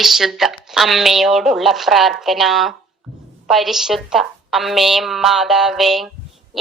പരിശുദ്ധ അമ്മയോടുള്ള പ്രാർത്ഥന. പരിശുദ്ധ അമ്മേ മാതാവേ,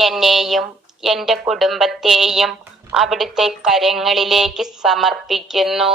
എന്നെയും എന്റെ കുടുംബത്തെയും അവിടുത്തെ കരങ്ങളിലേക്ക് സമർപ്പിക്കുന്നു.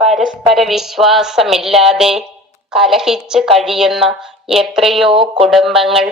പരസ്പര വിശ്വാസമില്ലാതെ കലഹിച്ച് കഴിയുന്ന എത്രയോ കുടുംബങ്ങൾ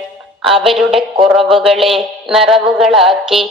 അവരുടെ കുറവുകളെ നിറവുകളാക്കി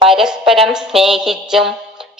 പരസ്പരം സ്നേഹിച്ചും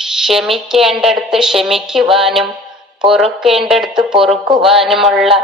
ക്ഷമിക്കേണ്ടടുത്ത് ക്ഷമിക്കുവാനും പൊറുക്കേണ്ടടുത്ത് പൊറുക്കുവാനുമുള്ള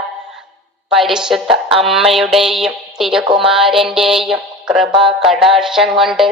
പരിശുദ്ധ അമ്മയുടെയും തിരുകുമാരന്റെയും കൃപാ കടാക്ഷം കൊണ്ട്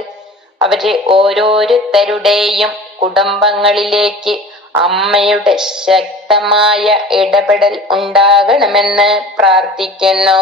അവരെ ഓരോരുത്തരുടെയും കുടുംബങ്ങളിലേക്ക് അമ്മയുടെ ശക്തമായ ഇടപെടൽ ഉണ്ടാകണമെന്ന് പ്രാർത്ഥിക്കുന്നു.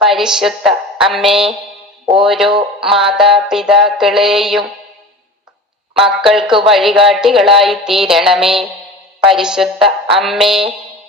പരിശുദ്ധ അമ്മേ, ഓരോ മാതാപിതാക്കളെയും മക്കൾക്ക് വഴികാട്ടികളായി തീരണമേ. പരിശുദ്ധ അമ്മേ,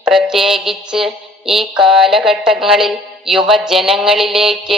പ്രത്യേകിച്ച് ഈ കാലഘട്ടങ്ങളിൽ യുവജനങ്ങളിലേക്ക്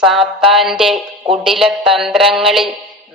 സാത്താന്റെ കുടിലതന്ത്രങ്ങളിൽ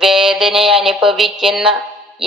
വേദന അനുഭവിക്കുന്ന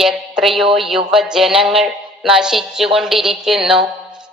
എത്രയോ യുവജനങ്ങൾ നശിച്ചുകൊണ്ടിരിക്കുന്നു.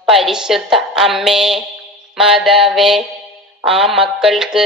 പരിശുദ്ധ അമ്മേ മാതാവേ, ആ മക്കൾക്ക്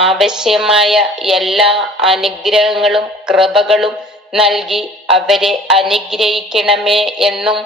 ആവശ്യമായ എല്ലാ അനുഗ്രഹങ്ങളും കൃപകളും നൽകി അവരെ അനുഗ്രഹിക്കണമേ എന്നും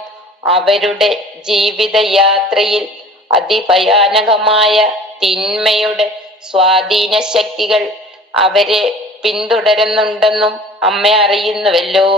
അവരുടെ ജീവിതയാത്രയിൽ അതിഭയാനകമായ തിന്മയുടെ സ്വാധീന ശക്തികൾ അവരെ പിന്തുടരുന്നുണ്ടെന്നും അമ്മ അറിയുന്നുവല്ലോ.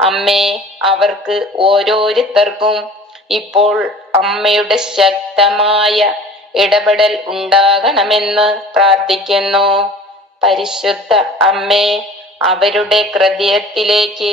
അമ്മേ, അവർക്ക് ഓരോരുത്തർക്കും ഇപ്പോൾ അമ്മയുടെ ശക്തമായ ഇടപെടൽ ഉണ്ടാകണമെന്ന് പ്രാർത്ഥിക്കുന്നു. പരിശുദ്ധ അമ്മേ, അവരുടെ ഹൃദയത്തിലേക്ക്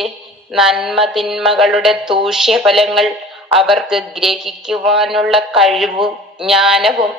നന്മ തിന്മകളുടെ ദൂഷ്യഫലങ്ങൾ അവർക്ക് ഗ്രഹിക്കുവാനുള്ള കഴിവും ജ്ഞാനവും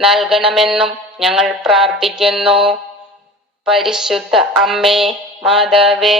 നൽകണമെന്നും ഞങ്ങൾ പ്രാർത്ഥിക്കുന്നു. പരിശുദ്ധ അമ്മേ മാതാവേ,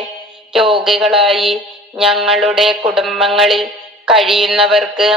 രോഗികളായി ഞങ്ങളുടെ കുടുംബങ്ങളിൽ കഴിയുന്നവർക്ക്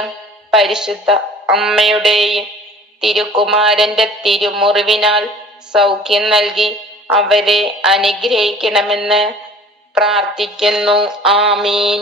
പരിശുദ്ധ അമ്മയുടെയും തിരുകുമാരന്റെ തിരുമുറിവിനാൽ സൗഖ്യം നൽകി അവരെ അനുഗ്രഹിക്കണമെന്ന് പ്രാർത്ഥിക്കുന്നു. ആമീൻ.